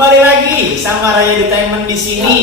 Kembali lagi sama Raya Entertainment di sini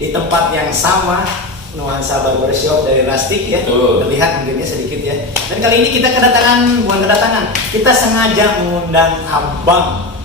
di tempat yang sama, nuansa barbershop dari Rustic ya. Terlihat mungkinnya sedikit ya. Dan kali ini kita bukan kedatangan, kita sengaja mengundang abang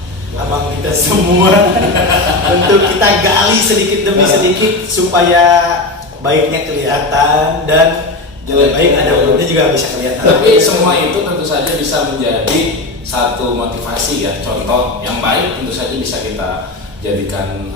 kita semua untuk kita gali sedikit demi sedikit supaya baiknya kelihatan dan jalan baik ada urutnya juga bisa kelihatan. Tapi semua itu tentu saja bisa menjadi satu motivasi ya, contoh yang baik tentu saja bisa kita jadikan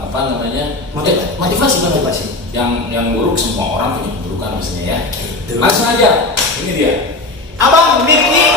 motivasi. Yang buruk semua orang punya keburukan misalnya ya. Langsung aja, ini dia Abang Niki.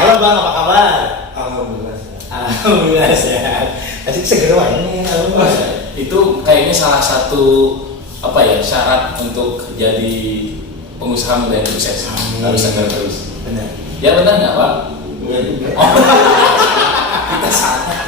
Halo Bang, apa kabar? Alhamdulillah sehat. Kasih seger ini. Itu kayaknya salah satu syarat untuk jadi pengusaha muda yang sukses. Harus segar terus. Benar. Ya benar nggak Pak? Enggak juga. Kita salah.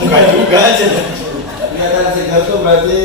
Enggak juga aja. Kelihatan segar itu berarti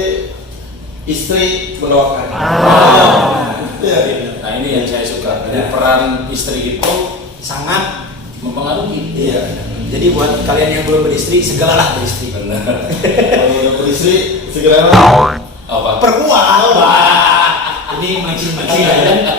istri mendoakan. Nah ini yang saya suka. Jadi peran istri itu Sangat mempengaruhi. iya. Jadi buat kalian yang belum beristri, segeralah beristri. Benar. Kalau udah beristri segeralah. Apa? Perkuat. Ini mancing-mancing ya.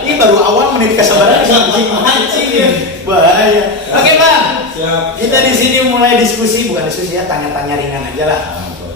Ini baru awal menit kesabaran mancing-mancing ya. Bahaya. Oke Bang. Siap. Kita di sini mulai bukan diskusi ya, tanya-tanya ringan aja lah.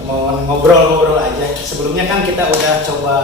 Mau ngobrol-ngobrol aja. Sebelumnya kan kita udah coba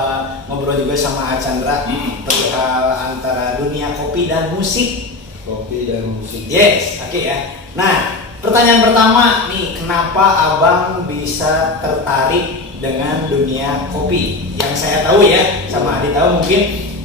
ngobrol juga sama Chandra perihal antara dunia kopi dan musik. Kopi dan musik. Yes, oke ya. Nah, pertanyaan pertama nih, kenapa Abang bisa tertarik dengan dunia kopi? Yang saya tahu ya, sama Adi tahu mungkin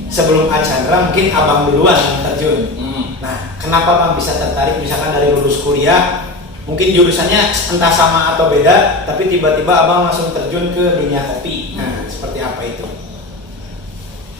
sebelum Chandra mungkin Abang duluan yang terjun. Nah, kenapa Bang bisa tertarik misalkan dari lulus kuliah, mungkin jurusannya entah sama atau beda, tapi tiba-tiba Abang langsung terjun ke dunia kopi. Nah, seperti apa itu?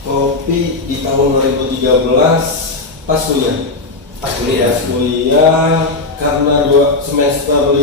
Kopi di tahun 2013 pas kuliah. Pas kuliah. Karena 2 semester 5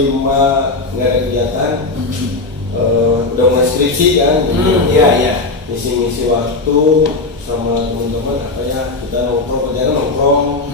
nggak ada kegiatan. Udah mulai skripsi kan. Iya. Ngisi waktu sama teman-teman katanya kita nongkrong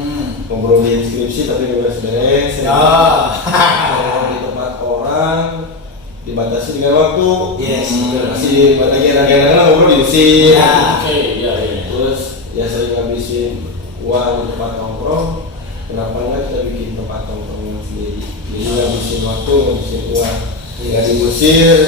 ngobrol di skripsi tapi nggak beres-beres. Kalau di tempat orang dibatasi dengan waktu. Yes. Masih kadang-kadang ngobrol diusir. Iya. Terus ya sering ngabisin uang di tempat nongkrong. Kenapa nggak kita bikin tempat nongkrong sendiri? Jadi ngabisin waktu, ngabisin uang. Nggak diusir,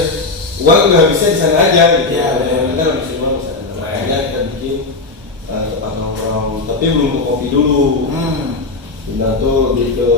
uang juga habisnya di sana aja gitu. Iya, Kita ngabisin uang di sana. Makanya kita bikin tempat nongkrong. Tapi belum ke kopi dulu. Kita tuh lebih ke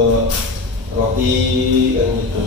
roti kan gitu,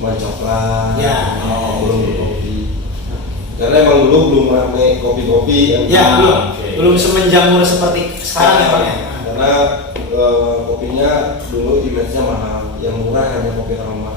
cuma coklat. Belum ke kopi. Karena emang dulu belum rame kopi-kopi kan. Ya, belum semenjamur seperti sekarang ya Bang ya. Karena kopinya dulu image-nya mahal, yang murah hanya kopi aroma.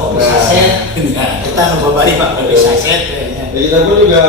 Kopi saset. Kita ngebabari Pak, kopi saset kayaknya. Jadi kita pun juga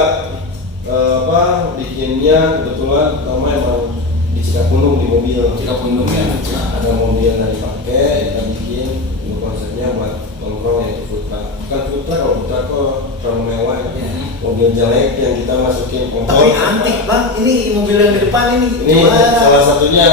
bikinnya kebetulan pertama emang di Cikapundung di mobil. Cikapundung ya. Ada mobil yang dipakai, kita bikin untuk konsepnya buat nongkrong yaitu food truck. Bukan food truck, kalau food truck kok terlalu mewah ya. Mobil jelek yang kita masukin kompor. Tapi antik Bang, ini mobil yang di depan ini. Ini salah satunya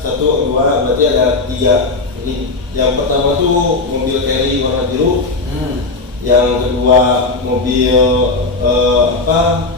1, 2, berarti ada 3. Ini yang pertama tuh mobil carry warna biru. Yang kedua mobil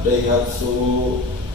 Daihatsu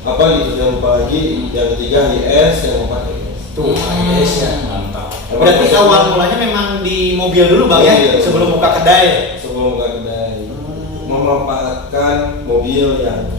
gitu jangan lupa lagi. Yang ketiga IS, yang keempat IS. Tuh, IS ya. Mantap. Berarti awal mulanya memang di mobil dulu Bang ya, sebelum buka kedai. Sebelum buka kedai. Memanfaatkan mobil yang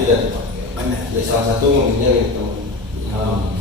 tidak dipakai. Benar. Jadi salah satu mobilnya nih teman.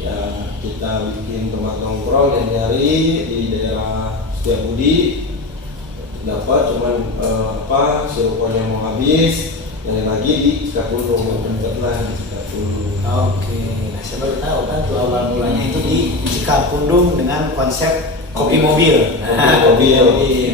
Ya kita bikin tempat nongkrong yang nyari di daerah Setiabudi. Dapat cuman sirupannya mau habis. Yang lagi di Cikapundung, lah di Cikapundung. Nah saya baru tahu kan tuh awal mulanya itu di Cikapundung dengan konsep kopi mobil. Mobil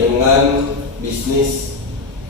dengan bisnis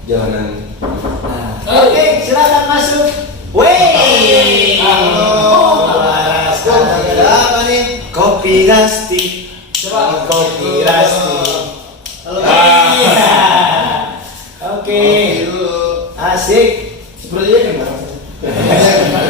jalanan. Oke, silakan masuk. Halo. Apa nih? Kopi Rustic. Kopi Rustic. Halo. Oke. Asik. Sepertinya gimana?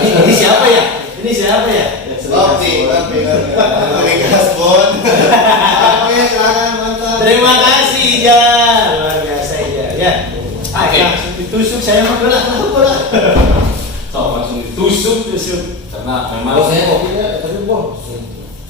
Ini siapa ya? Kopi Gasbon. Oke, silakan Terima kasih Ijal, luar biasa Ijal ya. Oke. Langsung ditusuk saya mah bola. So, langsung ditusuk karena memang Kalau saya kopinya tapi bos.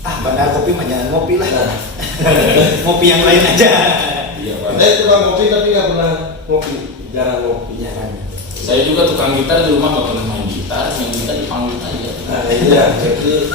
Bandar kopi mah jangan ngopi lah. Ngopi yang lain aja. iya Pak. Saya tukang kopi tapi nggak pernah ngopi, jarang ngopi. Saya juga tukang gitar di rumah nggak pernah main gitar di panggung aja. Nah iya, jadi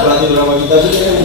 berarti berapa kita sih kan?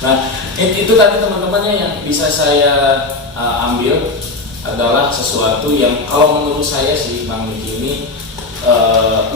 Nah, itu tadi teman-temannya yang bisa saya ambil adalah sesuatu yang kalau menurut saya sih Bang Niki ini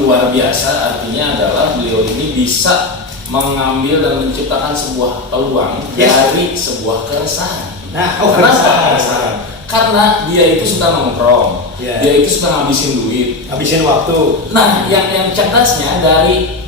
luar biasa. Artinya adalah beliau ini bisa mengambil dan menciptakan sebuah peluang dari sebuah keresahan. Nah, Keresahan. Karena dia itu suka nongkrong, dia itu suka ngabisin duit, habisin waktu. Nah, yang cerdasnya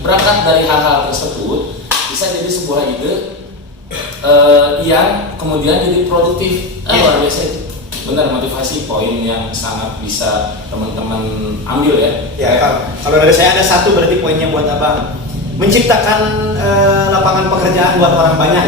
berangkat dari hal-hal tersebut bisa jadi sebuah ide yang kemudian jadi produktif. Luar biasa itu. Benar, motivasi poin yang sangat bisa teman-teman ambil ya. Ya, kalau dari saya ada satu berarti poinnya buat Abang. Menciptakan lapangan pekerjaan buat orang banyak.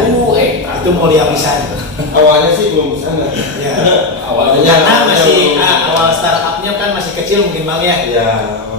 Itu mulia pisan. Awalnya sih belum sana. Ya. Awalnya Karena masih awal startupnya kan masih kecil mungkin Bang ya. Ya,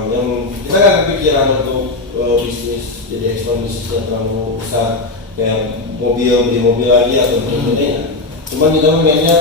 yang kita nggak kepikiran untuk bisnis, jadi ekspor bisnisnya terlalu besar kayak mobil, beli mobil lagi atau sebagainya. Cuman kita mainnya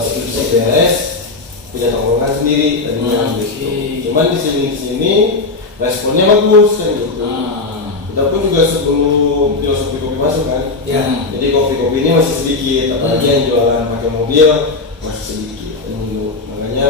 skripsi beres, punya tongkrongan sendiri dan gitu. Cuman di sini responnya bagus kan gitu. Kita pun juga sebelum filosofi kopi masuk kan. Jadi kopi-kopi ini masih sedikit, apalagi yang jualan pakai mobil masih sedikit. Makanya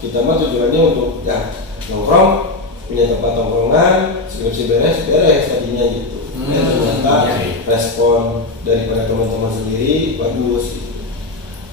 kita mah tujuannya untuk ya nongkrong, punya tempat tongkrongan, skripsi beres tadinya gitu. Dan ternyata respon daripada teman-teman sendiri bagus. Gitu.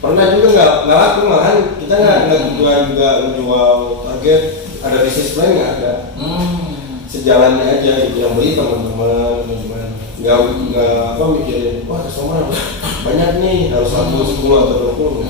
Pernah juga nggak laku malahan kita nggak juga menjual target, ada bisnis plan nggak ada. Sejalannya aja gitu, yang beli teman-teman nggak mikirin wah customer banyak nih harus laku 10 atau 20.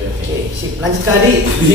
Oke, sip. Lanjut ke Adi.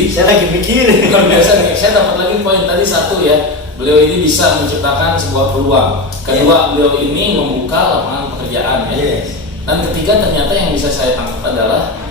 Saya lagi mikir. Luar biasa nih, saya dapat lagi poin tadi satu ya. Beliau ini bisa menciptakan sebuah peluang. Kedua, beliau ini membuka lapangan pekerjaan ya. Dan ketiga, ternyata yang bisa saya tangkap adalah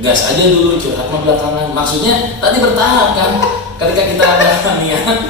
gas aja dulu, curhat mah belakangan. Maksudnya tadi bertahap kan. Ketika kita ada niat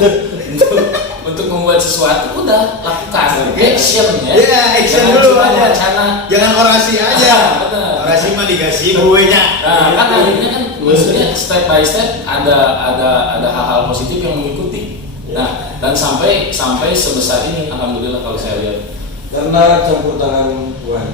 untuk membuat sesuatu, udah lakukan action ya. Iya, action Jangan dulu cuma aja. wacana. Jangan orasi aja. Benar. Orasi mah dikasih buahnya. Nah, kan akhirnya kan maksudnya step by step ada hal-hal positif yang mengikuti. Nah, dan sampai sebesar ini alhamdulillah kalau saya lihat. Karena campur tangan Tuhan.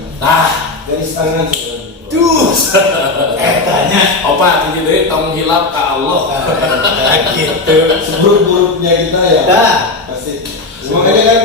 Garis tangan Tuh. Tanya. Opa, jadi dari tanggung hilap ke Allah. Gitu. Seburuk-buruknya kita ya. Pasti. Makanya kan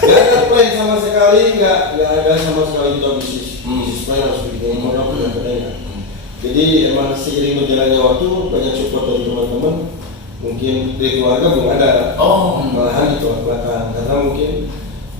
nggak ada plan sama sekali, nggak ada sama sekali kita bisnis plan harus bikin modal dan sebagainya. Jadi emang seiring berjalannya waktu banyak support dari teman-teman. Mungkin dari keluarga belum ada. Malahan itu belakang karena mungkin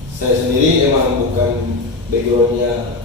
saya sendiri emang bukan backgroundnya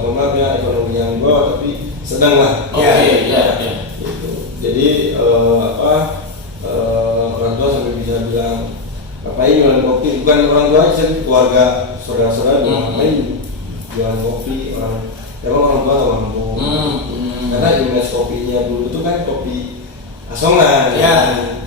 maaf ya ekonomi yang bawah tapi sedang lah. Gitu. Jadi orang tua sampai bisa bilang ngapain jualan kopi, bukan orang tua aja, keluarga saudara-saudara ngapain jualan kopi, emang orang tua atau mampu. Karena jenis kopinya dulu itu kan kopi asongan.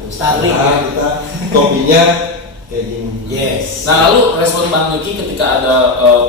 Starling. Kita kopinya kayak gini. Nah, lalu respon Bang Niki ketika ada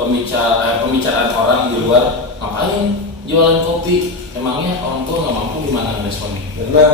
pembicaraan orang di luar, ngapain jualan kopi? Emangnya orang tua nggak mampu, gimana responnya? Karena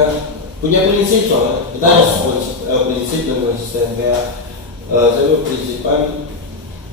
punya prinsip soalnya kita harus prinsip dan konsisten kayak saya berprinsipan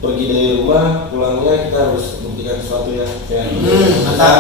pergi dari rumah pulangnya kita harus buktikan sesuatu ya kayak kita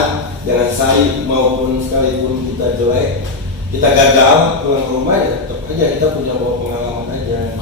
jangan saing maupun sekalipun kita jelek kita gagal pulang ke rumah ya tetap aja kita punya bawa pengalaman aja.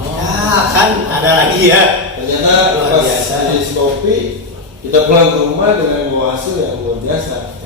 Kan ada lagi ya. Ternyata pas jenis kopi kita pulang ke rumah dengan bawa hasil yang luar biasa.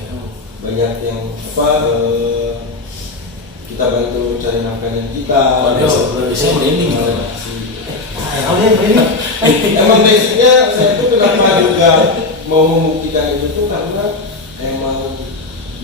Banyak yang kita bantu cari nafkahnya kita. Saya merinding. Emang basicnya saya tuh kenapa juga mau membuktikan itu tuh karena emang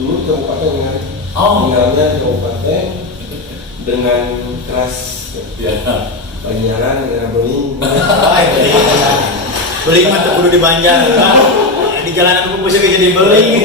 dulu kabupaten kan tinggalnya di kabupaten dengan keras Banyaran dengan beling Beling mah kudu di Banjar. Di jalanan kumpusnya jadi beling.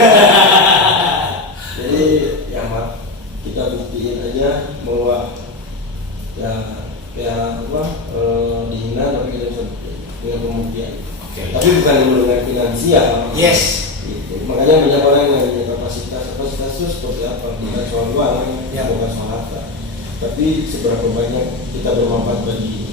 Jadi ya Mat, kita buktiin aja bahwa ya apa dihina tapi kita bisa dengan pembuktian. Tapi bukan dulu dengan finansial. Yes. Gitu. Makanya banyak orang yang punya kapasitas itu seperti apa? Bukan soal uang, bukan soal harta. Tapi seberapa banyak kita bermanfaat bagi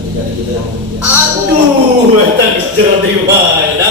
adik-adik kita yang bekerja. Aduh, kita jerot di mana?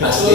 Pasti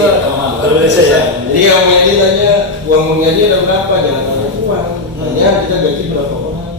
saya. Jadi yang punya dia tanya uang punya dia ada berapa? Jangan tanya uang. Tanya kita gaji berapa orang.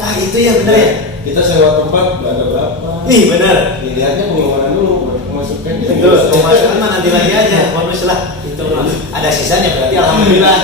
Nah itu ya benar ya. Kita sewa tempat nggak ada berapa. Ih benar. Dilihatnya pengeluaran dulu, pemasukan kita. Betul. Pemasukan mah nanti lagi aja. Bonus lah. Itu ada sisanya berarti alhamdulillah.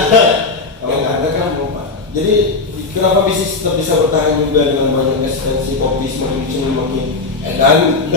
Kalau nggak ada kan lupa. Jadi kenapa bisnis tetap bisa bertahan juga dengan banyak eksistensi kopi semakin edan?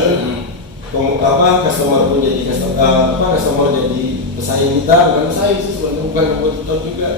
Customer pun jadi customer jadi pesaing kita, bukan pesaing sih sebenarnya, bukan kompetitor juga.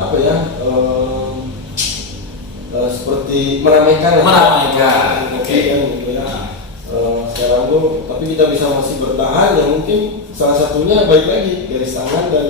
Apa ya? Seperti meramaikan. Oke. Sekarang tuh, tapi kita bisa masih bertahan ya mungkin salah satunya baik lagi garis tangan dan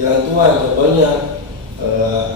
jalan Tuhan. Contohnya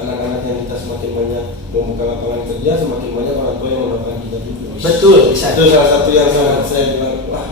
anak-anak yang kita semakin banyak membuka lapangan kerja, semakin banyak orang tua yang mendapatkan kita juga. Betul. Bisa. Itu salah satu yang sangat saya bilang, wah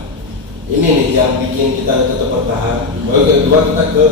ini nih yang bikin kita tetap bertahan. Baru kedua kita ke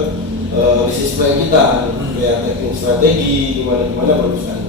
bisnis plan kita, kayak teknik strategi, gimana berusaha.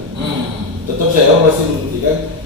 Tetap saya masih membuktikan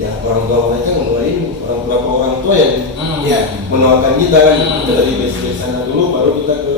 ya orang tua mereka ngeluarin berapa orang tua yang menawarkan kita kan. Kita dari basic sana dulu baru kita ke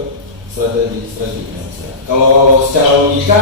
strategi. Kalau secara logika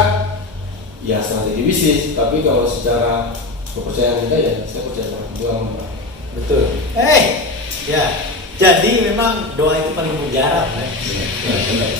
ya strategi bisnis, tapi kalau secara kepercayaan kita ya saya percaya sama Tuhan. Betul. Ya. Jadi memang doa itu paling mujarab kan?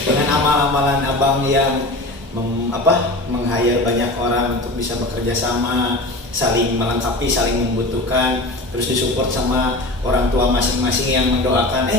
Dengan amal-amalan abang yang meng-hire banyak orang untuk bisa bekerja sama, saling melengkapi, saling membutuhkan, terus disupport sama orang tua masing-masing yang mendoakan.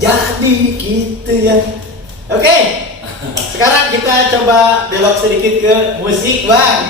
Jadi gitu ya. Oke. Sekarang kita coba belok sedikit ke musik, Bang.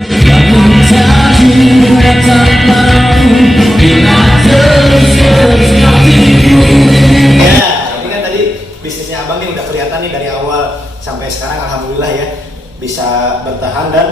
Ya, ini kan tadi bisnisnya Abang ini udah kelihatan nih dari awal sampai sekarang, alhamdulillah ya bisa bertahan dan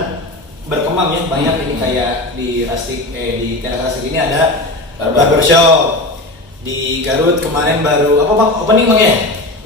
berkembang ya. Banyak ini kayak di di Teras Rastik ini ada barbershop. Di Garut kemarin baru apa Bang? Opening Bang ya?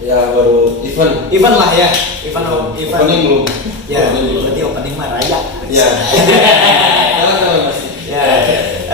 Ya baru event lah ya. Event opening belum. Ya, berarti opening mah raya. Ya.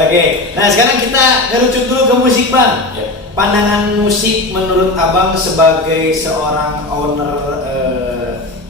Oke. Nah, sekarang kita ngerucut dulu ke musik, Bang. Pandangan musik menurut Abang sebagai seorang owner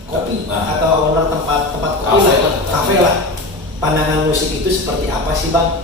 kopi atau owner tempat kopi kafe lah. Pandangan musik itu seperti apa sih, Bang?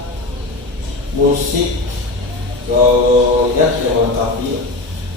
Musik kalau lihat ya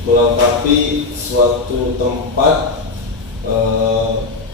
melengkapi suatu tempat,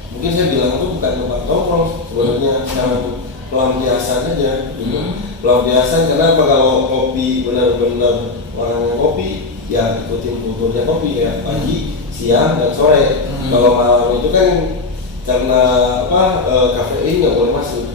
mungkin saya bilang itu bukan tempat nongkrong sebenarnya, secara pelampiasan aja gitu. Pelampiasan karena kalau kopi benar-benar orang yang kopi ya ikutin kulturnya kopi ya, pagi, siang, dan sore. Kalau malam itu kan karena kafein nggak boleh masuk.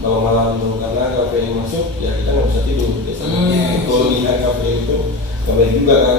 Kalau malam itu karena kafein masuk ya kita nggak bisa tidur biasanya. Kalau lihat kafein itu nggak baik juga kan.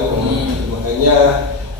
Makanya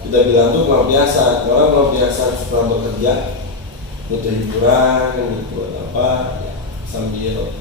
kita bilang tuh pelampiasan. Kalau pelampiasan setelah bekerja butuh hiburan, butuh apa ya, sambil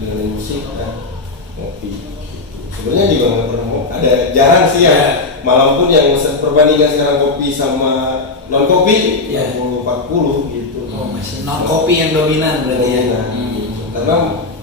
dengan musik kan ngopi. Sebenarnya juga nggak pernah ada, jarang sih ya. Malam pun yang perbandingan sekarang kopi sama non kopi 60-40 gitu. Masih non kopi yang dominan berarti ya. Gitu. Karena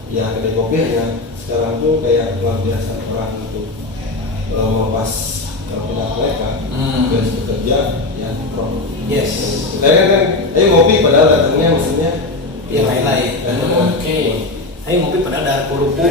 ya kedai kopi hanya sekarang tuh kayak luar biasa orang untuk melepas minat mereka dari bekerja ya nongkrong. Yes. Saya kan ngopi padahal datangnya maksudnya yang lain-lain. Oke. Ngopi padahal ada kurupu.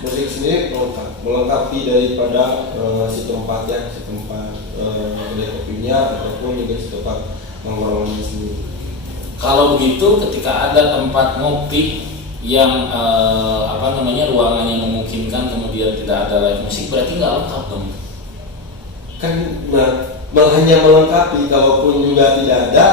Musik sendiri melengkapi daripada si tempat kedai kopinya ataupun juga si tempat nongkrongnya sendiri. Kalau begitu ketika ada tempat ngopi yang ruangannya memungkinkan kemudian tidak ada live musik, berarti nggak lengkap dong? Kan hanya melengkapi, kalaupun juga tidak ada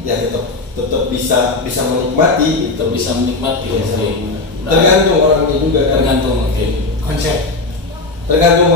ya tetap bisa menikmati. Tetap bisa menikmati. Tergantung orangnya juga kan. Tergantung konsep. Tergantung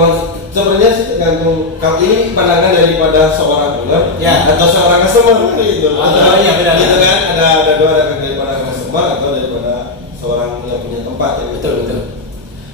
sebenarnya sih tergantung kalau ini pandangan daripada seorang owner Ya. atau seorang customer gitu. Iya, benar. Gitu kan ada dua, ada daripada customer atau daripada seorang yang punya tempat ya. Betul.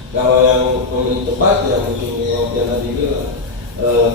Kalau yang pemilik tempat ya mungkin yang tadi bilang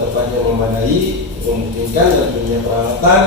tempatnya memadai, memungkinkan dan punya peralatan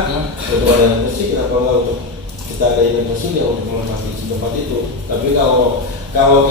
untuk ada musik, kenapa enggak untuk kita ada event musik yang untuk memanfaatkan tempat itu. Tapi kalau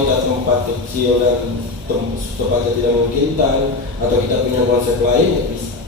kita tempat kecil dan tempatnya tidak memungkinkan atau kita punya konsep lain ya bisa.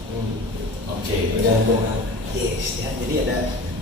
Oke. Tergantung. Yes, ya. Jadi ada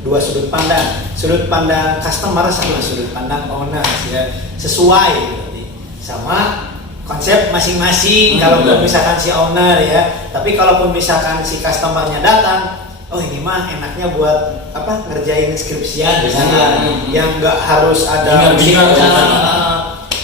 dua sudut pandang customer sama sudut pandang owner ya, sesuai berarti sama konsep masing-masing. Kalaupun misalkan si owner ya, tapi kalaupun misalkan si customernya datang, oh ini mah enaknya buat apa, ngerjain skripsian misalnya, yang nggak harus ada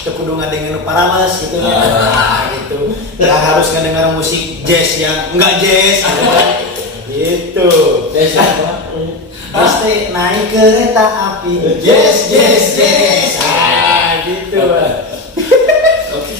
tekudungan dengan parales gitu ya, gitu, nggak harus ngedengar musik jazz yang nggak jazz gitu. Jazz apa? Pasti naik kereta api, yes, gitu.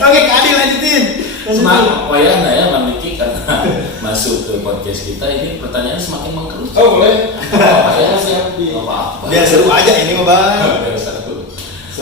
Oke, Kak Adi lanjutin. Semangat wayang ya Bang Niki karena masuk ke podcast kita ini pertanyaan semakin mengkerucut. Oh boleh. Ya, Siap di. apa-apa. Biar seru aja ini mah Bang. Biar seru.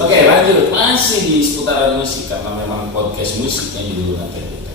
Oke, lanjut. Masih di seputaran musik karena memang podcast musik yang judulnya kita.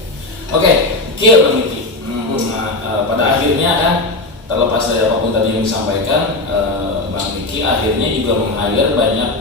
Oke, Kieu Bang Niki. Pada akhirnya kan terlepas dari apapun tadi yang disampaikan, Bang Niki akhirnya juga meng-hire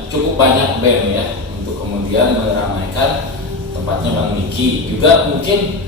cukup banyak band ya untuk kemudian meramaikan tempatnya Bang Niki. Juga mungkin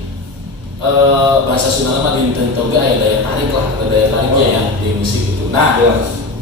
bahasa Sunda mah dintentoga ya daya tarik lah, ada daya tariknya ya di musik itu. Nah,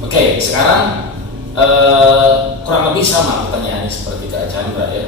oke, sekarang kurang lebih sama pertanyaannya seperti Kak Chandra ya.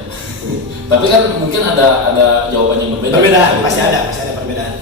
Tapi kan mungkin ada jawabannya berbeda. Perbedaan, pasti ada perbedaan.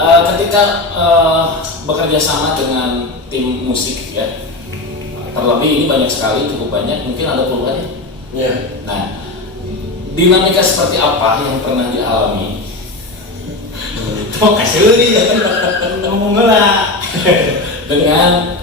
Ketika bekerja sama dengan tim musik ya, terlebih ini banyak sekali, cukup banyak, mungkin ada perubahannya. Iya. Nah, dinamika seperti apa yang pernah dialami? Mau kasih ngomong lah. Dengan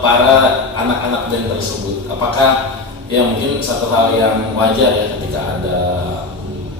para anak-anak band tersebut, apakah ya mungkin satu hal yang wajar ya ketika ada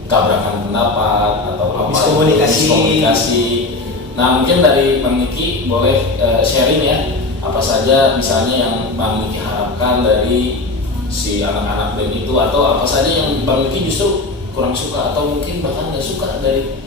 tabrakan pendapat atau apa miskomunikasi. Nah mungkin dari Bang Niki boleh sharing ya apa saja misalnya yang Bang Niki harapkan dari si anak-anak band itu, atau apa saja yang Bang Niki justru kurang suka atau mungkin bahkan nggak suka dari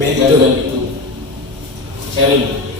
band itu. Sharing.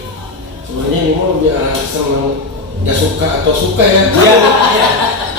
Sebenarnya ini mau lebih arah senang nggak suka atau suka ya. Iya,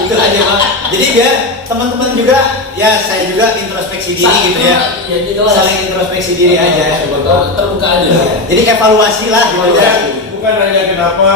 itu aja Bang. Jadi biar teman-teman juga, ya saya juga introspeksi diri gitu ya. Saling introspeksi diri aja. Terbuka aja. Jadi evaluasi lah gitu ya. Bukan hanya kenapa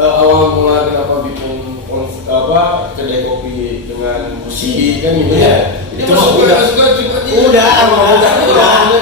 awal mula kenapa bikin kedai kopi dengan musik kan gitu ya. Itu mah udah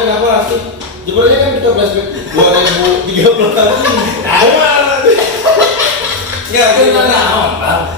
Kenapa langsung? Sebenarnya kan kita flashback 2013 lagi. Ya,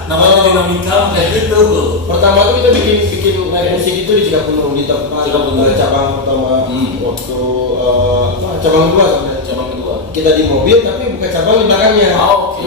namanya dinamika kayak gitu. Pertama tuh kita bikin naik musik itu di Cikapundung, di tempat cabang pertama waktu cabang kedua sebenarnya. Cabang kedua. Kita di mobil tapi buka cabang di belakangnya. Oke.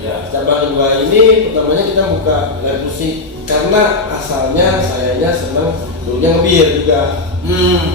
Ya. Cabang kedua ini pertamanya kita buka live musik karena asalnya sayanya senang dulunya ngebir juga.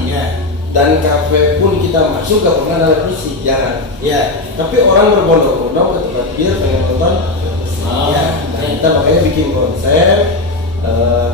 Ya. Dan kafe pun kita masuk gak pernah ada live musik, jarang. Ya. Tapi orang berbondong-bondong ke tempat bir pengen nonton. Ya. Nah, kita makanya bikin konsep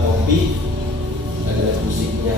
kopi ada live musiknya.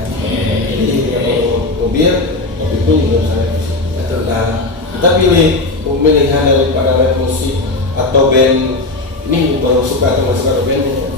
Jadi kalau bir, kopi pun juga bisa live musik. Nah, kita pilih pemilihan daripada live musik atau band ini baru suka atau nggak suka bandnya.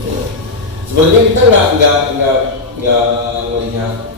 Sebenarnya kita nggak melihat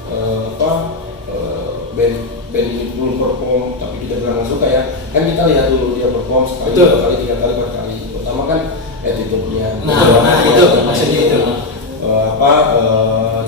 band ini belum perform tapi kita bilang nggak suka ya, kan kita lihat dulu dia perform sekali, dua kali, tiga kali, empat kali. Pertama kan attitude-nya, itu maksudnya itu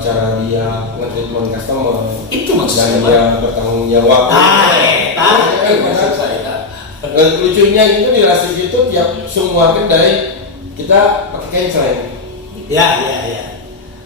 cara dia nge-treatment customer, Itu maksudnya dan dia bertanggung jawab. Lucunya itu di Rasif itu tiap semua kedai kita pakai cancel. Ya.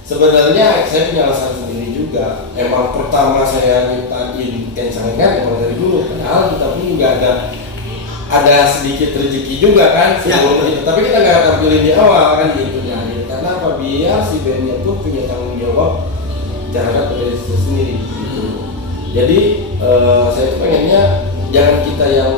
Sebenarnya saya punya alasan sendiri juga. Emang pertama saya mintain cancel kan emang dari dulu. Padahal kita pun nggak ada sedikit rezeki juga kan sebelum itu. Tapi kita nggak tampilin di awal kan gitu. Karena apa? Biar si bandnya tuh punya tanggung jawab terhadap diri sendiri gitu. Jadi saya tuh pengennya jangan kita yang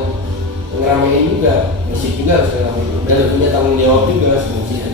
ngeramein juga, musik juga harus ngeramein dan punya tanggung jawab juga sebenarnya.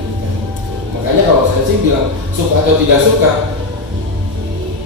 Makanya kalau saya sih bilang suka atau tidak suka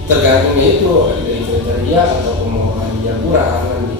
tergantungnya itu dari kriteria atau kemauan dia kurang,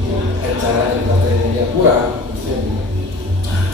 cara entertainnya dia kurang.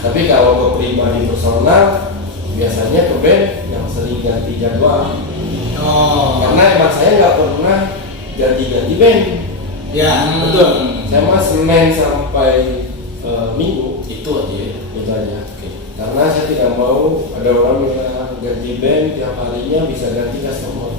Tapi kalau ke pribadi personal biasanya ke band yang sering ganti jadwal. Karena emang saya nggak pernah ganti-ganti band. Ya, Betul. Saya mah Senin sampai Minggu Itu aja ya. itu aja. Oke. Karena saya tidak mau ada orang yang ganti band tiap harinya bisa ganti customer.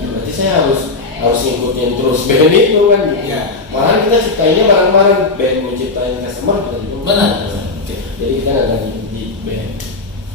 Ya, berarti saya harus ngikutin terus band itu kan. Ya. Malahan kita ciptainnya bareng-bareng, band mau ciptain customer kita juga. Benar. Oke. Jadi kita nggak ganti band.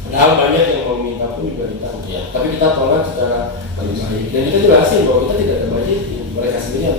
Padahal banyak yang mau minta pun juga kita. Ya. Tapi kita tolak secara baik. Dan kita juga hasil bahwa kita tidak ada budget. Mereka sendiri yang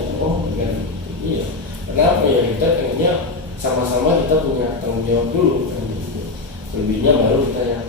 ganti. Iya. Kenapa ya kita pengennya sama-sama kita punya tanggung jawab dulu kan gitu. Selebihnya baru kita yang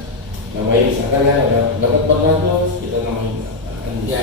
namain, misalkan kan ada dapat 400 kita namain kan gitu. Ya.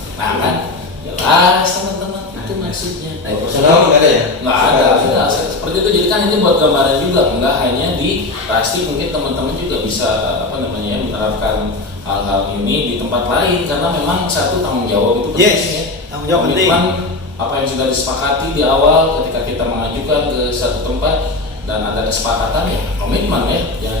Nah kan jelas teman-teman itu maksudnya. Nah, personal nggak ada ya? Nggak ada. Seperti itu, jadi kan ini buat gambaran juga, nggak hanya di pasti mungkin teman-teman juga bisa menerapkan hal-hal ini di tempat lain karena memang satu tanggung jawab itu penting. Yes, tanggung jawab penting. Komitmen apa yang sudah disepakati di awal ketika kita mengajukan ke satu tempat dan ada kesepakatan ya komitmen ya, jangan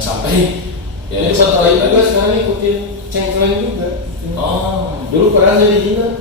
sampai Jadi satu lain juga sekarang ikutin cengkleng juga. Oh, Dulu pernah saya di Cina.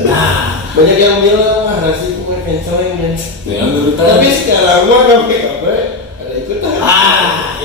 Nah, Banyak yang bilang ah nasi kuning cengkleng ya. yang dulu Tapi sekarang mah kafe ada ikutan.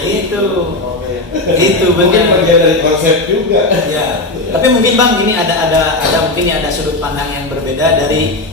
itu. Oke. Itu Mungkin benar. bagian dari konsep juga. Ya. Tapi mungkin Bang, ini ada mungkin ya ada sudut pandang yang berbeda dari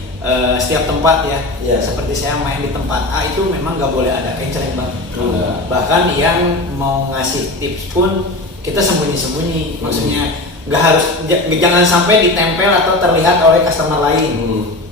setiap tempat ya. Iya. Seperti saya main di tempat A itu memang nggak boleh ada kencereng Bang. Enggak. Bahkan yang mau ngasih tips pun kita sembunyi-sembunyi. Maksudnya nggak harus jangan sampai ditempel atau terlihat oleh customer lain.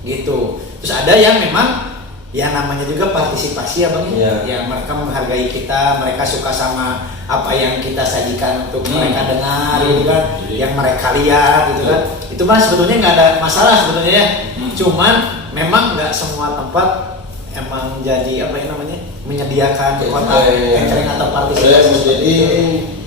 Gitu. Terus ada yang memang ya namanya juga partisipasi ya Bang. Iya. Ya mereka menghargai kita, mereka suka sama apa yang kita sajikan untuk mereka dengar gitu kan, yang mereka lihat gitu kan. Itu kan sebetulnya nggak ada masalah sebetulnya ya. Cuman memang nggak semua tempat emang jadi apa yang namanya menyediakan kotak catering atau partisipasi. Jadi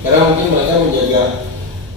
karena mungkin mereka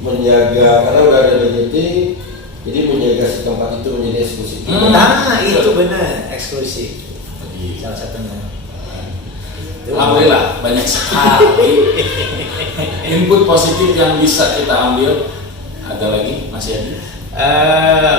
menjaga karena udah ada budgeting, jadi menjaga si tempat itu menjadi eksklusif. Nah itu benar eksklusif. Salah satunya. Alhamdulillah banyak sekali input positif yang bisa kita ambil. Ada lagi Mas Yadi?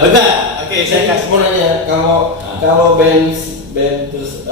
Bentar. Oke, saya kasih. Mau nanya kalau band terus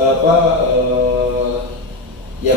ya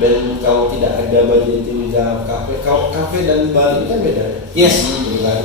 band kalau tidak ada budgeting dalam kafe, kalau kafe dan bar itu kan beda. Yes. Gitu kan.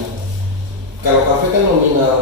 Kalau kafe kan nominal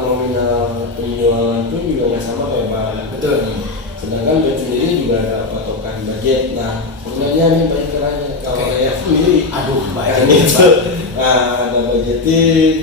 penjualan itu juga nggak sama kayak bar. Betul. Sedangkan band sendiri juga ada patokan budget. Nah, sebenarnya nih banyak caranya. Kalau saya sendiri, Aduh, kan itu. Nah, ada budgeting.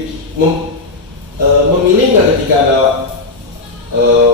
Memilih nggak ketika ada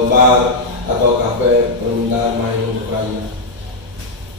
bar atau kafe permintaan main untuk raya?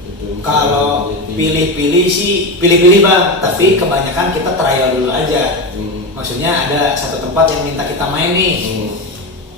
Gitu. Kalau pilih-pilih sih pilih-pilih Bang, tapi kebanyakan kita trial dulu aja. Maksudnya ada satu tempat yang minta kita main nih.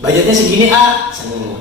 Budgetnya segini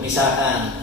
misalkan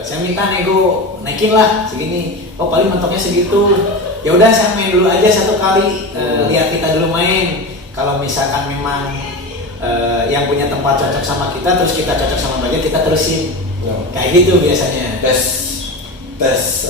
saya minta nego naikin lah segini, oh paling mentoknya segitu, ya udah saya main dulu aja satu kali, lihat kita dulu main. Kalau misalkan memang yang punya tempat cocok sama kita, terus kita cocok sama budget, kita terusin kayak gitu biasanya. Tes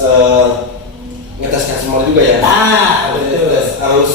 ngetes customer juga ya. Betul.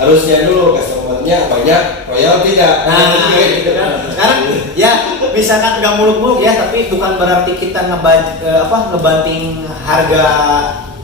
Harusnya dulu customernya banyak, royal tidak. Gitu kan. Sekarang ya misalkan nggak muluk-muluk ya, tapi bukan berarti kita ngebanting harga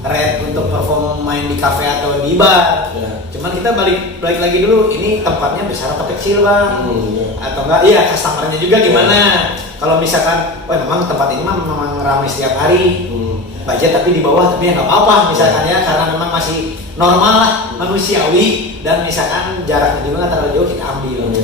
rate untuk perform main di cafe atau di bar. Ya. Cuman kita balik lagi dulu, ini tempatnya besar atau kecil Bang? Atau enggak? Iya, customernya juga gimana? Kalau misalkan, wah memang tempat ini memang ramai setiap hari. Budget tapi di bawah, tapi ya nggak apa-apa misalkan ya, karena memang masih normal lah, manusiawi, dan misalkan jaraknya juga nggak terlalu jauh, kita ambil.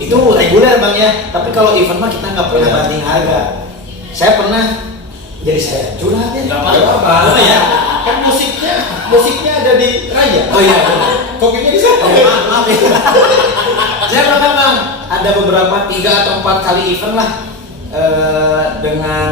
Itu reguler Bang ya. Tapi kalau event mah kita nggak pernah banting harga. Saya pernah, jadi saya curhat ya. Nggak apa-apa. Oh ya, Kan musiknya ada di raya. oh iya. Kopinya di sana. Maaf ya. Saya pernah bang, ada beberapa 3 atau 4 kali event lah dengan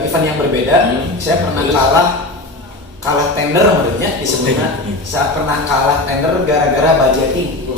event yang berbeda. Saya pernah kalah tender menurutnya disebutnya. Saya pernah kalah tender gara-gara budgeting.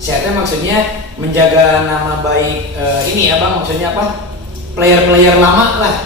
Saya maksudnya menjaga nama baik ini ya bang, maksudnya apa? Player-player lama lah.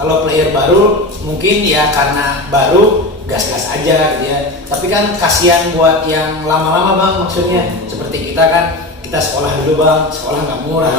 Kalau player baru mungkin ya karena baru gas-gas aja gitu ya. Tapi kan kasihan buat yang lama-lama bang, maksudnya seperti kita kan, kita sekolah dulu bang, sekolah nggak murah,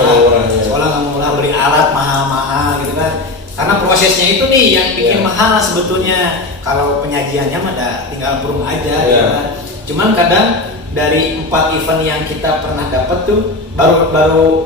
sekolah nggak murah, beli alat mahal-mahal gitu kan. Karena prosesnya itu nih yang bikin mahal sebetulnya. Kalau penyajiannya mah tinggal burung aja gitu kan. Cuman kadang dari 4 event yang kita pernah dapat tuh baru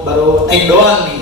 take doang nih.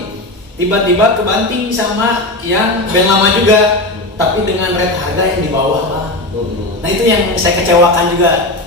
Tiba-tiba kebanting sama yang band lama juga, tapi dengan rate harga yang di bawah bang. Nah itu yang saya kecewakan juga.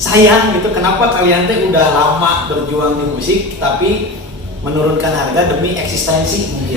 Sayang gitu, kenapa kalian teh udah lama berjuang di musik tapi menurunkan harga demi eksistensi mungkin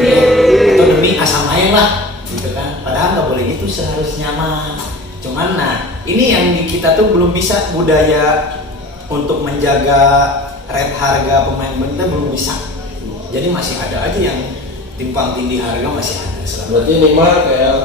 atau demi asam main lah gitu kan. Padahal nggak boleh gitu seharusnya mah. Cuman nah ini yang di kita tuh belum bisa budaya untuk menjaga rate harga pemain band belum bisa. Jadi masih ada aja yang timpang tindih harga masih ada. Berarti ini mah kayak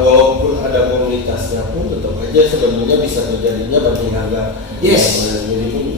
walaupun ada komunitasnya pun tetap aja sebenarnya bisa terjadinya banding harga. Yes.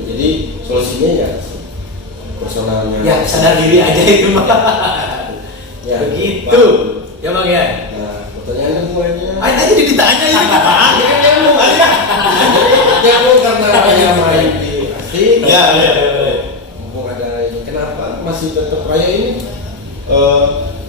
Jadi solusinya ya personalnya. Ya sadar diri aja itu mah. Ya, begitu. Ya bang ya. Nah pertanyaan semuanya. Ayo aja ditanya ini bang. Nyambung karena raya main di asli. Ya. Mumpung ada ini, kenapa masih tetap raya ini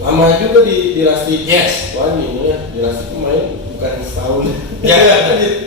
lama juga di Rasti? Yes. Wah ini ya di Rasti main bukan setahun. Ya.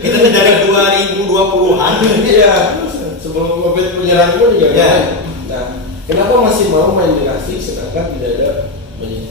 Kita tuh dari 2020-an. Iya. Sebelum Covid menyerang pun juga. Ya. Nah, kenapa masih mau main di Rasti sedangkan tidak ada banyak?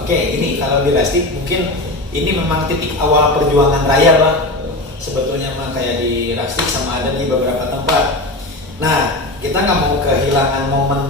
Oke, ini kalau di Rasti mungkin ini memang titik awal perjuangan raya bang. Sebetulnya mah kayak di Rasti sama ada di beberapa tempat. Nah, kita nggak mau kehilangan momen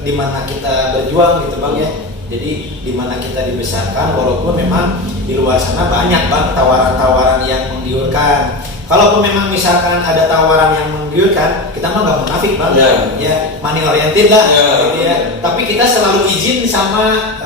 di mana kita berjuang gitu bang ya. Jadi di mana kita dibesarkan, walaupun memang di luar sana banyak bang tawaran-tawaran yang menggiurkan. Kalaupun memang misalkan ada tawaran yang menggiurkan, kita mah nggak munafik bang, ya money oriented lah, gitu ya. Tapi kita selalu izin sama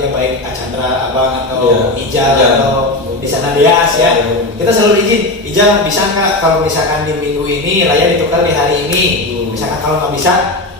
ya baik Achandra abang atau Ijal atau di sana Deas ya. Kita selalu izin, Ijal bisa nggak kalau misalkan di minggu ini raya ditukar di hari ini. Misalkan kalau nggak bisa,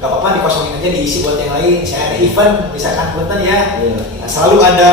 nggak apa-apa dikosongin aja diisi buat yang lain. Saya ada event, misalkan punten ya. Nah, selalu ada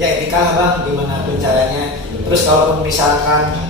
ya etika lah bang, gimana pun caranya. Terus kalau misalkan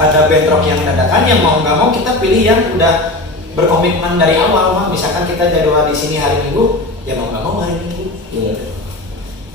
ada bentrok yang dadakan, yang mau nggak mau kita pilih yang udah berkomitmen dari awal bang. Misalkan kita jadwal di sini hari Minggu, ya mau nggak mau hari Minggu.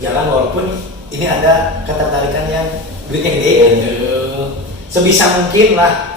Jalan walaupun ini ada ketertarikan yang duit yang gede gitu. Sebisa mungkin lah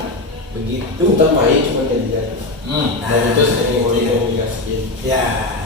begitu. Tetap main cuma jadi. Dan itu sering komunikasi. Ya.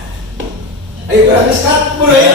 Ayo berani sekarang bro ya.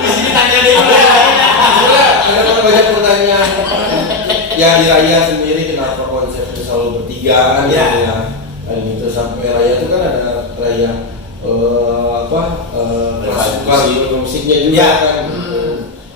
Di sini tanya deh. Ada banyak pertanyaan. Ya di raya sendiri kenapa konsepnya selalu bertiga kan? Ya. Dan itu sampai raya itu kan ada raya masukkan musiknya juga kan.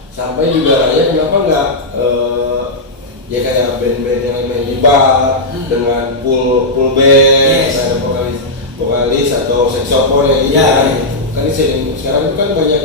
Sampai juga raya kenapa nggak ya kayak band-band yang main di bar dengan full band, ada vokalis atau saxophone yang gitu kan. Kan sekarang itu kan banyak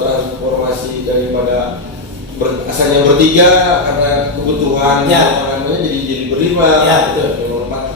transformasi daripada asalnya bertiga karena kebutuhan namanya jadi berlima, berempat.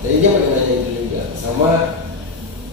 Jadi dia pengen nanya itu juga sama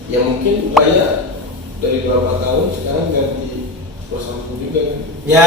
ya mungkin raya dari berapa tahun sekarang ganti perusahaan juga kan? Ya.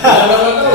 Berapa tahun?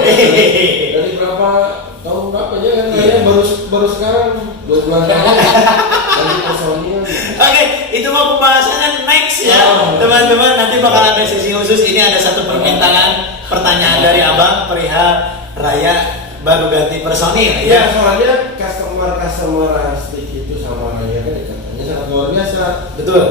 Dari berapa tahun berapa aja kan raya baru sekarang 2 bulan tahun. Oke, itu mau pembahasannya next ya, teman-teman. Nanti bakal ada sesi khusus. Ini ada satu pertanyaan dari abang perihal raya baru ganti personil. Ya, soalnya customer Astik itu sama raya kan katanya sangat luar biasa. Betul.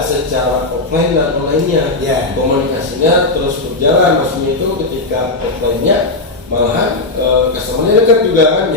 Secara offline dan online-nya, komunikasinya terus berjalan. Maksudnya itu ketika offline-nya malahan customer-nya dekat juga kan.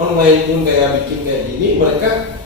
Online pun kayak bikin kayak gini, mereka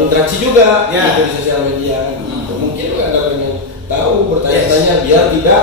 interaksi juga di sosial media. Mungkin ada yang tahu bertanya-tanya biar tidak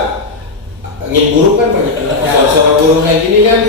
angin buruk kan banyak suara burung kayak gini kan.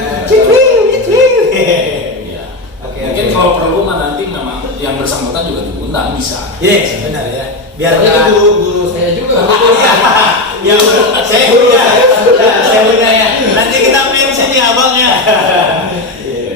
Mungkin kalau perlu mah nanti memang yang bersangkutan juga diundang bisa. Yes, benar ya. Biar Soalnya guru saya juga. ya, saya punya ya. Nanti kita mention ya abang ya.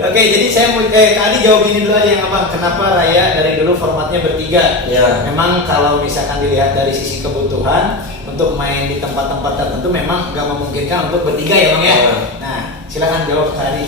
Oke, jadi saya mau Adi jawab ini dulu aja yang abang. Kenapa Raya dari dulu formatnya bertiga? Ya. Memang kalau misalkan dilihat dari sisi kebutuhan untuk main di tempat-tempat tertentu memang nggak memungkinkan untuk bertiga ya bang ya. Ya. Nah, silakan jawab Kak Adi.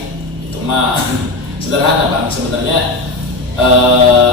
Itu mah sederhana bang. Sebenarnya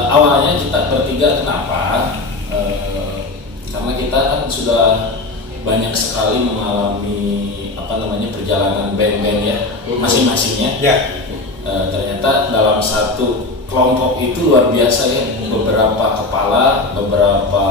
awalnya kita bertiga kenapa? Karena kita kan sudah banyak sekali mengalami perjalanan band-band ya masing-masingnya. Ya. Ternyata dalam satu kelompok itu luar biasa ya, beberapa kepala, beberapa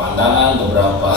pandangan, beberapa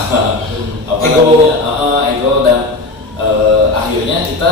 ego dan akhirnya kita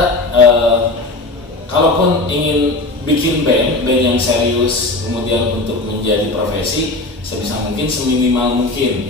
kalaupun ingin bikin band yang serius kemudian untuk menjadi profesi, sebisa mungkin seminimal mungkin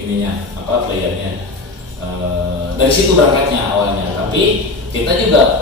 playernya. Dari situ berangkatnya awalnya, tapi kita juga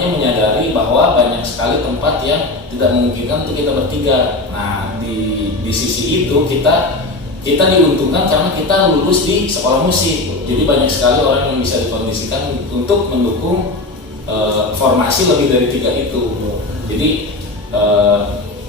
menyadari bahwa banyak sekali tempat yang tidak memungkinkan untuk kita bertiga. Nah, di sisi itu kita diuntungkan karena kita lulus di sekolah musik. Jadi banyak sekali orang yang bisa dikondisikan untuk mendukung formasi lebih dari 3 itu. Jadi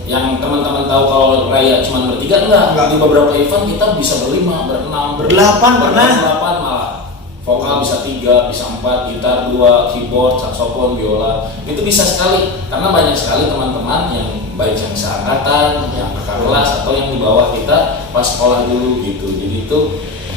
yang teman-teman tahu kalau Raya cuma bertiga enggak. Di beberapa event kita bisa berlima, berenam, berdelapan malah. Vokal bisa 3, bisa 4, gitar 2, keyboard, saksofon, biola. Itu bisa sekali karena banyak sekali teman-teman yang baik yang seangkatan, yang kakak kelas atau yang di bawah kita pas sekolah dulu gitu. Jadi itu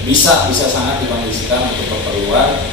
bisa sangat dikondisikan untuk keperluan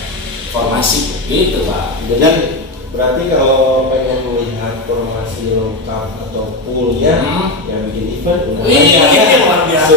formasi gitu Pak. Jadi berarti kalau pengen melihat formasi lengkap atau fullnya yang bikin event ini luar biasa.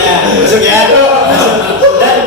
Ya, masuk ya. Dan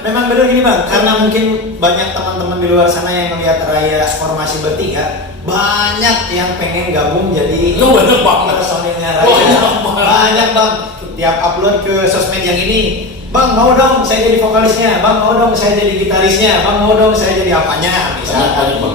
memang benar gini bang, karena mungkin banyak teman-teman di luar sana yang melihat Raya formasi bertiga, banyak yang pengen gabung jadi banyak banget personilnya Raya. Banyak bang, tiap upload ke sosmed yang ini, bang mau dong saya jadi vokalisnya, bang mau dong saya jadi gitarisnya, bang mau dong saya jadi apanya, misalnya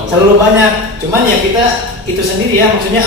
selalu banyak. Cuman ya kita itu sendiri ya, maksudnya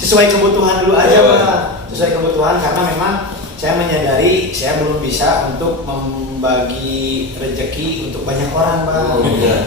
sesuai kebutuhan dulu aja bang, sesuai kebutuhan, karena memang saya menyadari saya belum bisa untuk membagi rezeki untuk banyak orang bang.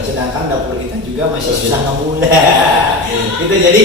Sedangkan dapur kita juga masih susah ngebunda. Gitu, jadi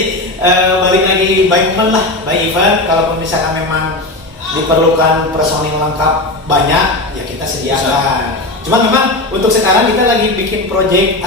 balik lagi by event, kalaupun misalkan memang diperlukan personil lengkap banyak ya kita sediakan. Cuma memang untuk sekarang kita lagi bikin project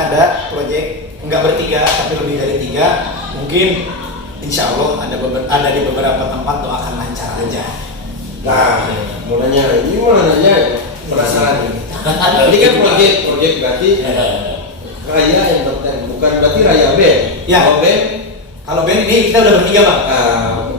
nggak bertiga tapi lebih dari 3. Mungkin insya Allah ada di beberapa tempat, doakan lancar aja. Nah, mau nanya penasaran. Ini kan project berarti Raya Entertain, bukan berarti Raya Band. Ya. Kalau band ini kita udah bertiga bang.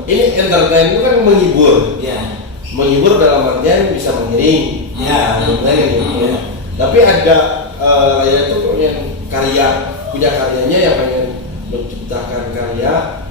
Ini entertain itu kan menghibur. Ya. Menghibur dalam artian bisa mengiring. Ya. Tapi ada Raya itu punya karyanya yang pengen menciptakan karya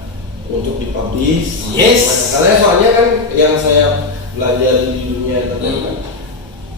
untuk dipublish. Yes. Karena soalnya kan yang saya belajar di dunia entertainment,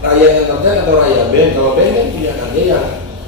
Raya Entertain atau Raya Band, kalau band kan punya karya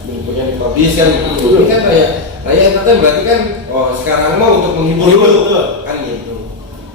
yang punya dipublish kan. Ini kan Raya Entertain berarti kan sekarang mau untuk menghibur kan gitu.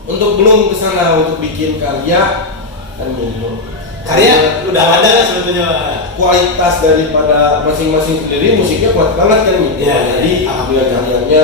Untuk belum kesana untuk bikin karya kan gitu. Karya udah ada sebetulnya. Kualitas daripada masing-masing sendiri musiknya kuat banget kan gitu. Ya, jadi alhamdulillah karyanya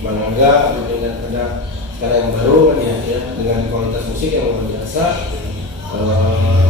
Bang Angga dengan ada sekarang yang baru kan ya, dengan kualitas musik yang luar biasa.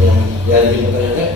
Yang jadi pertanyaannya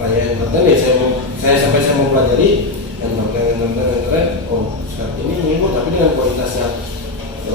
Raya Entertain ya saya mau pelajari entertain. Saat ini menghibur tapi dengan kualitasnya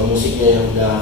musiknya yang udah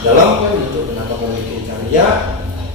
dalam kan gitu. Kenapa kan bikin karya?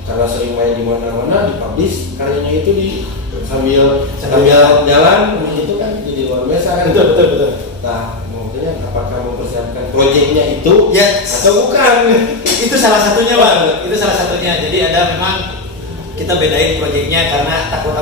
Karena sering main di mana-mana, dipublish karyanya itu sambil jalan itu kan jadi luar biasa kan. Betul. Nah, maksudnya apakah mempersiapkan proyeknya itu atau bukan? Itu salah satunya bang. Itu salah satunya. Jadi ada memang kita bedain proyeknya karena takut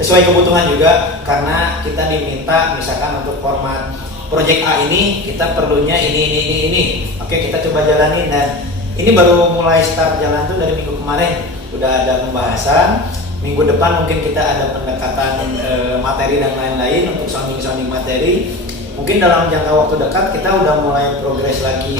sesuai kebutuhan juga, karena kita diminta misalkan untuk format proyek A ini kita perlunya ini. Oke, kita coba jalanin, dan ini baru mulai start jalan tuh dari minggu kemarin. Udah ada pembahasan. Minggu depan mungkin kita ada pendekatan materi dan lain-lain untuk sounding materi. Mungkin dalam jangka waktu dekat kita udah mulai progres lagi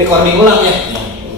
recording ulang ya.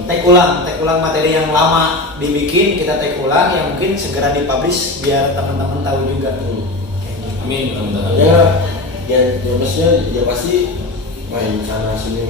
Take ulang materi yang lama dibikin, kita take ulang yang mungkin segera dipublish biar teman-teman tahu juga. Amin, mudah-mudahan. Ya maksudnya ya pasti main sana sini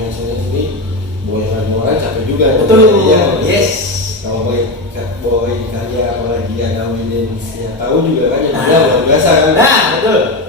boleh orang capek juga. Betul. Ya, Yes. Kalau boy karya apalagi ada audiensnya tahu juga kan ya luar biasa kan. Nah, betul.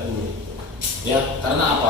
Ya, karena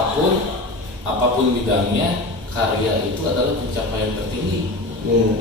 apapun bidangnya, karya itu adalah pencapaian tertinggi.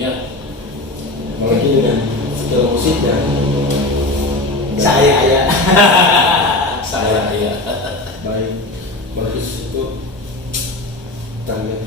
Ya, Apalagi dengan skill musiknya. Saya ya. Baik, bagus itu target.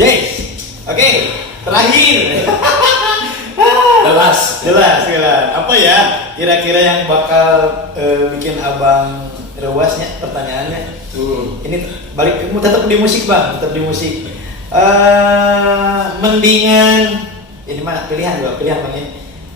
Yes. Oke, terakhir. Jelas. Apa ya kira-kira yang bakal bikin abang rewasnya pertanyaannya? Ini balik tetap di musik bang, mendingan ini mah pilihan bang ya.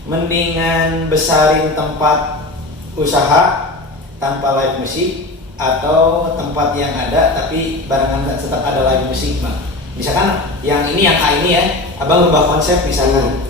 Mendingan besarin tempat usaha tanpa live musik atau tempat yang ada tapi barengan tetap ada live musik bang. Misalkan yang ini yang A ini ya, abang rubah konsep misalkan,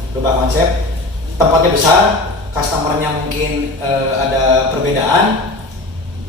tempatnya besar, customernya mungkin ada perbedaan,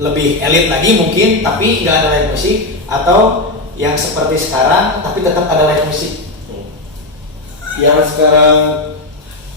lebih elit lagi mungkin, tapi nggak ada live musik, atau yang seperti sekarang tapi tetap ada live musik. Yang sekarang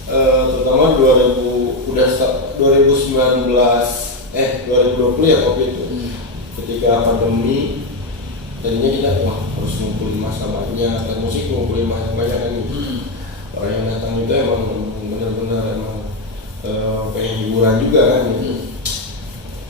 terutama 2019 2020 ya COVID itu. Ketika pandemi tadinya kita harus ngumpulin masa banyak, dan musik ngumpulin masa banyak kan gitu. Orang yang datang itu emang benar-benar pengen hiburan juga kan gitu.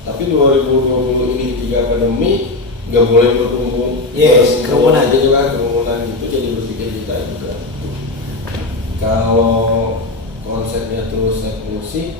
Tapi 2020 ini ketika pandemi nggak boleh berkumpul. Yes, kerumunan itu jadi berpikir kita juga. Kalau konsepnya terus set musik,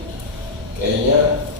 kayaknya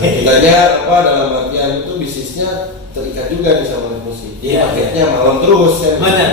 kitanya dalam artian itu bisnisnya terikat juga di sama musik. Iya. Paketnya malam terus kan. Benar.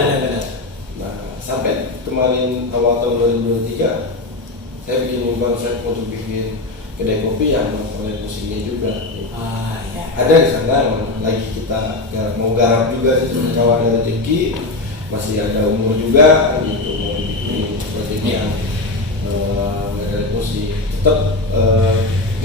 Nah, sampai kemarin awal tahun 2023 saya bikin konsep untuk bikin kedai kopi yang mempunyai musiknya juga. Iya. Ada di sana lagi kita mau garap juga sih, kalau ada rezeki masih ada umur juga gitu mau bikin proyek yang nggak ada musik tetap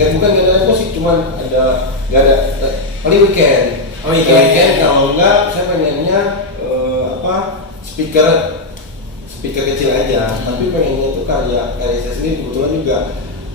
bukan nggak ada musik, cuman nggak ada paling weekend. Weekend kalau enggak saya pengennya speaker kecil aja, tapi pengennya itu karya saya sendiri. Kebetulan juga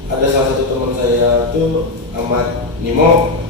ada salah satu teman saya tuh Ahmad Nimo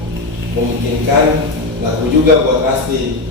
memungkinkan lagu juga buat Rasti,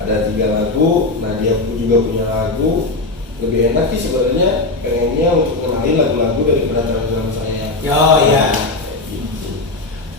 ada tiga lagu. Nah dia juga punya lagu, lebih enak sih sebenarnya pengennya untuk kenalin lagu-lagu daripada teman saya. Gitu.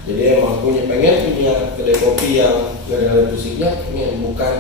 Jadi emang pengen punya kedai kopi yang gak ada live musiknya, pengen bukan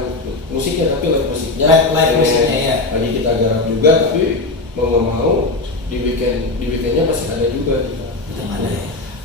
musiknya tapi live musiknya. Live musiknya ya. Lagi kita garap juga, tapi mau nggak mau di weekendnya pasti ada juga kita.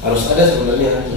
Harus ada sebenarnya.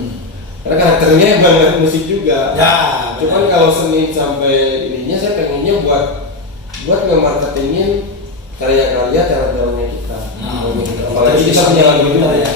Karena karakternya emang live musik juga. Cuman kalau Senin sampai ininya saya pengennya buat nge-marketingin karya-karya talent-talentnya kita. Apalagi kita punya lagu juga ya.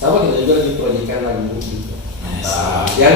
Sama kita juga lagi proyekan lagu gitu. Yang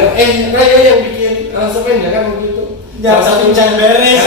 kayak yang bikin aransemen ya kan begitu. Jangan sampai can beres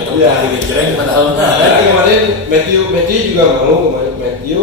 Itu kira-kira padahal. Kemarin Matthew juga mau, Matthew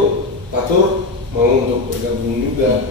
Patur mau untuk bergabung juga.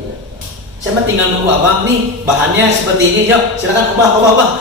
Saya mah tinggal nunggu abang nih, bahannya seperti ini, yuk silakan ubah bang.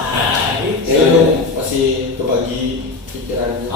Itu masih kebagi pikirannya.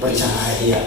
Percaya.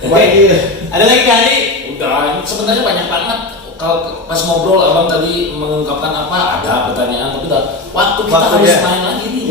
Oke, ada lagi kali? Udah, sebenarnya banyak banget. Kalau pas ngobrol abang tadi mengungkapkan apa, ada pertanyaan, tapi waktu kita harus main lagi nih.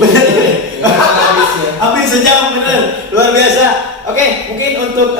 Hampir sejam bener, luar biasa. Oke, mungkin untuk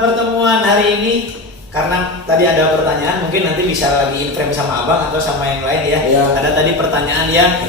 pertemuan hari ini, karena tadi ada pertanyaan, mungkin nanti bisa di frame sama abang atau sama yang lain ya. Ada tadi pertanyaan yang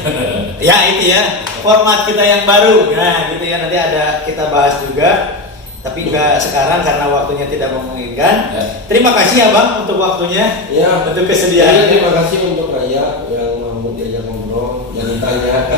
itu ya, format kita yang baru. Nah gitu ya, nanti ada kita bahas juga. Tapi nggak sekarang karena waktunya tidak memungkinkan. Terima kasih abang untuk waktunya, untuk kesediaannya. Terima kasih untuk Raya yang mau diajak ngobrol, yang ditanya.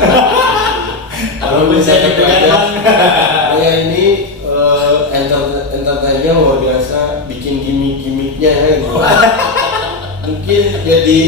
Kalau bisa Raya ini entertainnya luar biasa, bikin gimmick-gimmicknya ya. Mungkin jadi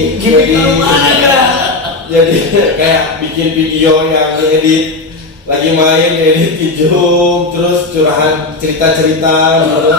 jadi kayak bikin video yang diedit lagi main edit video terus curahan cerita-cerita gitu.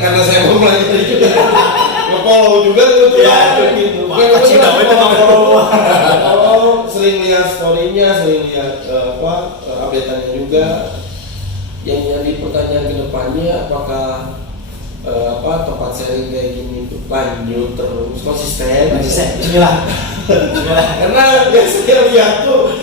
Karena saya mau pelajari juga nge-follow juga tuh gitu. Wah, cinta itu Kalau sering lihat story-nya, sering lihat update-annya juga. Yang jadi pertanyaan ke depannya apakah tempat sharing kayak gini itu lanjut terus konsisten? Bismillah. Karena biasanya lihat tuh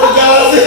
berjalan sih.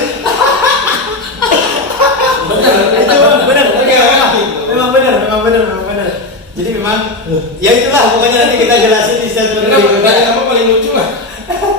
Memang benar. Jadi memang ya itulah pokoknya nanti kita jelasin di segmen berikutnya. Pertanyaan apa paling lucu lah?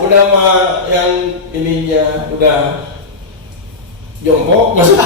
Udah sama yang ininya udah jongkok masuk.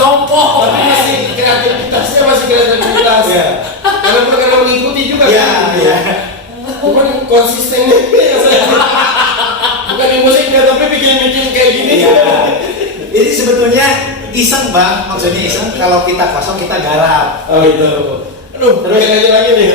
Jongkok. Tapi masih kreativitasnya masih kreativitas. Iya. Karena mengikuti juga Iya, kan. iya. Cuman konsistennya ya saya. Bukan di musiknya tapi bikin kayak gini. Iya. Jadi sebetulnya iseng bang, maksudnya iseng. Kalau kita kosong kita garap. Oh gitu. Aduh, terus lagi nih.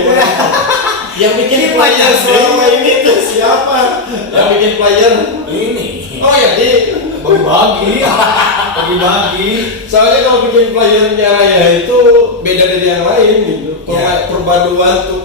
Yang bikin player selama ini tuh siapa? Yang bikin player Ini. oh ya di bagi. soalnya kalau bikin playernya Raya itu beda dari yang lain gitu. Ya. Perpaduan tuh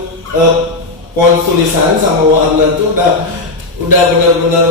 font tulisan sama warna tuh udah benar-benar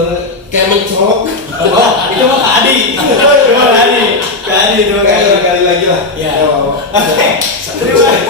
kayak mencolok. Oh, itu mah Kak Adi. Itu mah Kak Adi. Kali lagi lah. Ya. Oh. Oke. Terima kasih.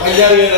Panjang ya.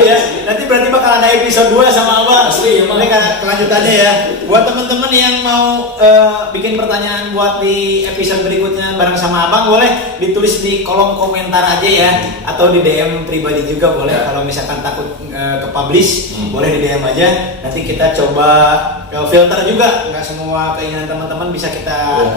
Ya. Nanti berarti bakal ada episode 2 sama Abang. Asli, Ini kan kelanjutannya ya. Buat teman-teman yang mau bikin pertanyaan buat di episode berikutnya bareng sama Abang, boleh ditulis di kolom komentar aja ya, atau di DM pribadi juga boleh. Ya. Kalau misalkan takut ke-publish, boleh di DM aja. Nanti kita coba filter juga. Nggak semua keinginan teman-teman bisa kita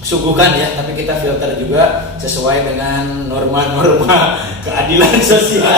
suguhkan ya, tapi kita filter juga sesuai dengan norma-norma keadilan sosial.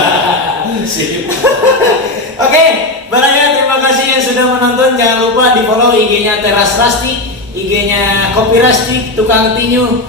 Sip. Oke, barangnya terima kasih yang sudah menonton. Jangan lupa di follow IG-nya Teras Rastik, IG-nya Kopi Rastik, Tukang Tinyu,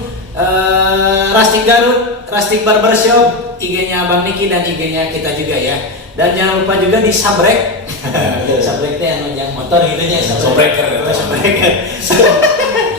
Rastik Garut, Rastik Barbershop, IG-nya Bang Niki dan IG-nya kita juga ya. Dan jangan lupa juga di Sabrek. Sabrek teh yang motor gitu nya, Sobreker.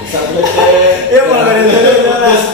Sampai ya mau ada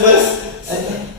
bus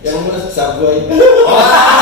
yang bus Subway. Wah.